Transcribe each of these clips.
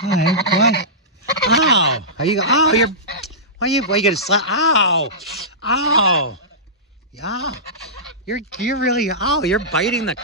What? Ow! Are you? Oh, you're. Why you gonna slap? Ow! Ow! Yeah. You're really. Oh, you're biting the.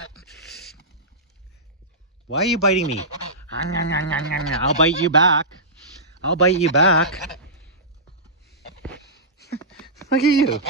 Why are you biting me? I'll bite you back. I'll bite you back. Look at you.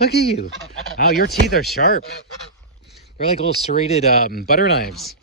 Look at you. Oh, your teeth are sharp. They're like little serrated butter knives.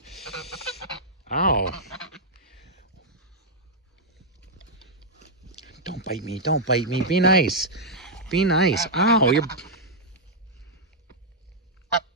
Ow. Don't bite me. Don't bite me. Be nice. Be nice. Ow, you're...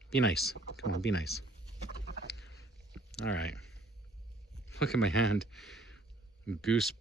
Be nice. Come on, be nice. All right. Look at my hand. Goose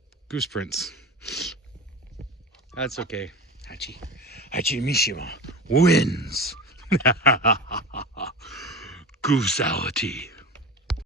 prints. That's okay. Hachi Mishima wins. Gooseality.